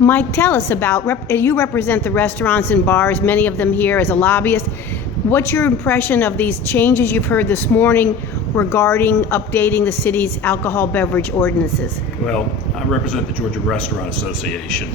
Mike, tell us about, you represent the restaurants and bars, many of them here as a lobbyist. What's your impression of these changes you've heard this morning regarding updating the city's alcohol beverage ordinances? Well, I represent the Georgia Restaurant Association.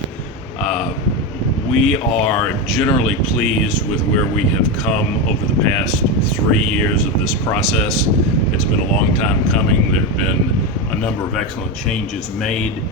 We are generally pleased with where we have come over the past 3 years of this process. It's been a long time coming. There have been a number of excellent changes made.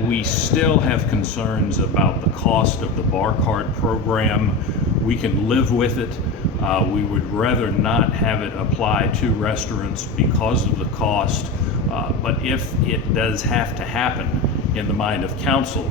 We still have concerns about the cost of the bar card program. We can live with it. We would rather not have it apply to restaurants because of the cost. But if it does have to happen in the mind of council,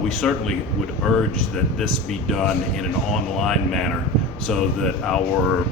we certainly would urge that this be done in an online manner so that our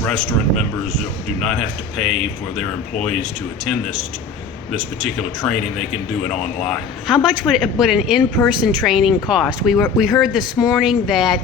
restaurant members do not have to pay for their employees to attend this particular training. They can do it online. How much would an in-person training cost? We heard this morning that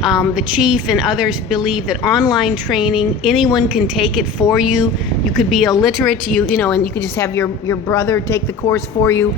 the chief and others believe that online training, anyone can take it for you. You could be illiterate, and you could just have your brother take the course for you.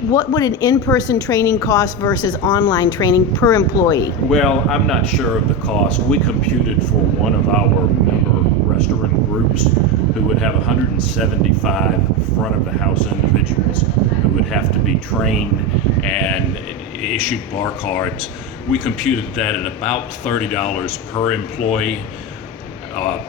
What would an in-person training cost versus online training per employee? Well, I'm not sure of the cost. We computed for one of our member restaurant groups who would have 175 front of the house individuals who would have to be trained and issued bar cards. We computed that at about $30 per employee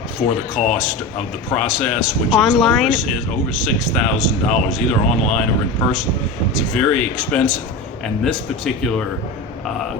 for the cost of the process, which online is over $6,000, either online or in person. It's very expensive, and this particular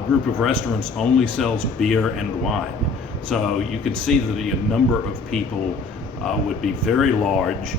group of restaurants only sells beer and wine. So you can see that the number of people would be very large.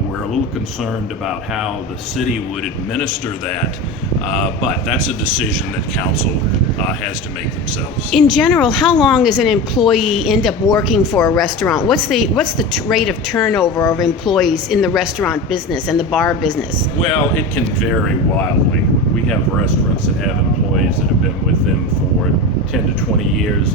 We're a little concerned about how the city would administer that, but that's a decision that council has to make themselves. In general, how long does an employee end up working for a restaurant? What's the rate of turnover of employees in the restaurant business and the bar business? Well, it can vary wildly. We have restaurants that have employees that have been with them for 10 to 20 years.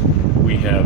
We have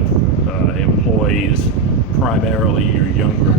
employees, primarily your younger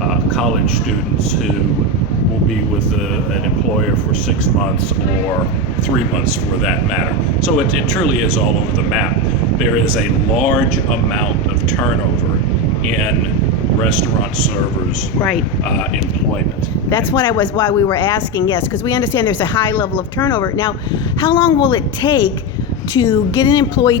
college students, who will be with an employer for 6 months or 3 months for that matter. So it truly is all over the map. There is a large amount of turnover in restaurant servers' employment. That's why we were asking, yes, because we understand there's a high level of turnover. Now, how long will it take to get an employee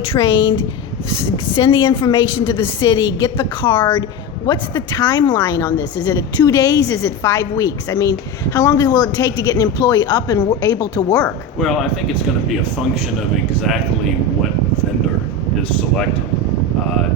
trained, send the information to the city, get the card? What's the timeline on this? Is it 2 days? Is it 5 weeks? I mean, how long will it take to get an employee up and able to work? Well, I think it's going to be a function of exactly what vendor is selected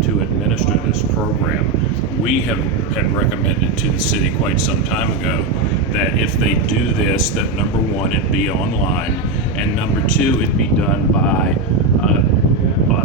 to administer this program. We had recommended to the city quite some time ago that if they do this, that number one, it be online, and number two, it be done by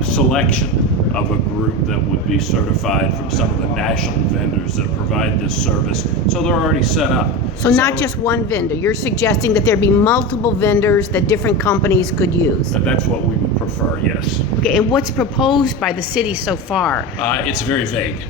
selection of a group that would be certified from some of the national vendors that provide this service, so they're already set up. So not just one vendor. You're suggesting that there be multiple vendors that different companies could use? That's what we would prefer, yes. Okay, and what's proposed by the city so far? It's very vague.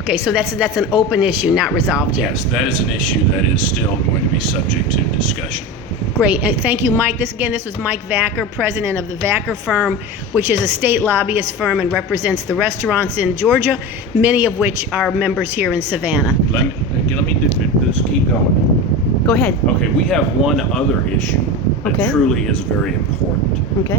Okay, so that's an open issue, not resolved yet. Yes, that is an issue that is still going to be subject to discussion. Great. Thank you, Mike. This was Mike Vaquer, president of the Vaquer firm, which is a state lobbyist firm and represents the restaurants in Georgia, many of which are members here in Savannah. Let me just keep going. Go ahead. Okay, we have one other issue that truly is very important. Okay.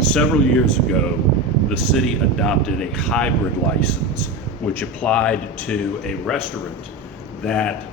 Several years ago, the city adopted a hybrid license, which applied to a restaurant that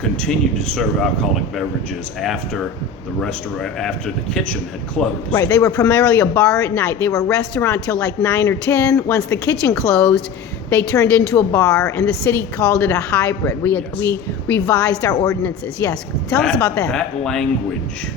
continued to serve alcoholic beverages after the kitchen had closed. Right, they were primarily a bar at night. They were a restaurant till like 9 or 10. Once the kitchen closed, they turned into a bar, and the city called it a hybrid. We revised our ordinances. Yes, tell us about that. That language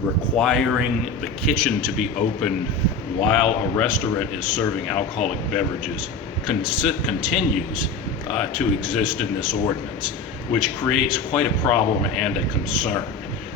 requiring the kitchen to be open while a restaurant is serving alcoholic beverages continues to exist in this ordinance, which creates quite a problem and a concern.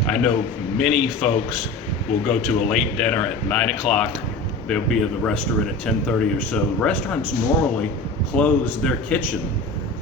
I know many folks will go to a late dinner at 9 o'clock. They'll be at the restaurant at 10:30 or so. Restaurants normally close their kitchen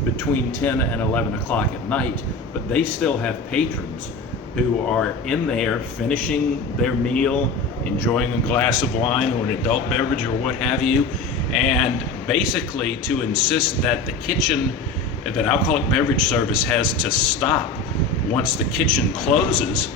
between 10 and 11 o'clock at night, but they still have patrons who are in there finishing their meal, enjoying a glass of wine or an adult beverage or what have you, and basically to insist that that alcoholic beverage service has to stop once the kitchen closes,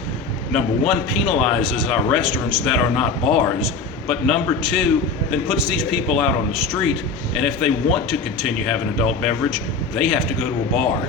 number one, penalizes our restaurants that are not bars, but number two, then puts these people out on the street, and if they want to continue having adult beverage, they have to go to a bar.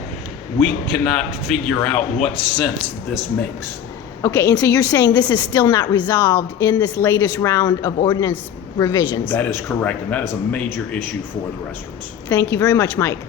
We cannot figure out what sense this makes. Okay, and so you're saying this is still not resolved in this latest round of ordinance revisions? That is correct, and that is a major issue for the restaurants. Thank you very much, Mike.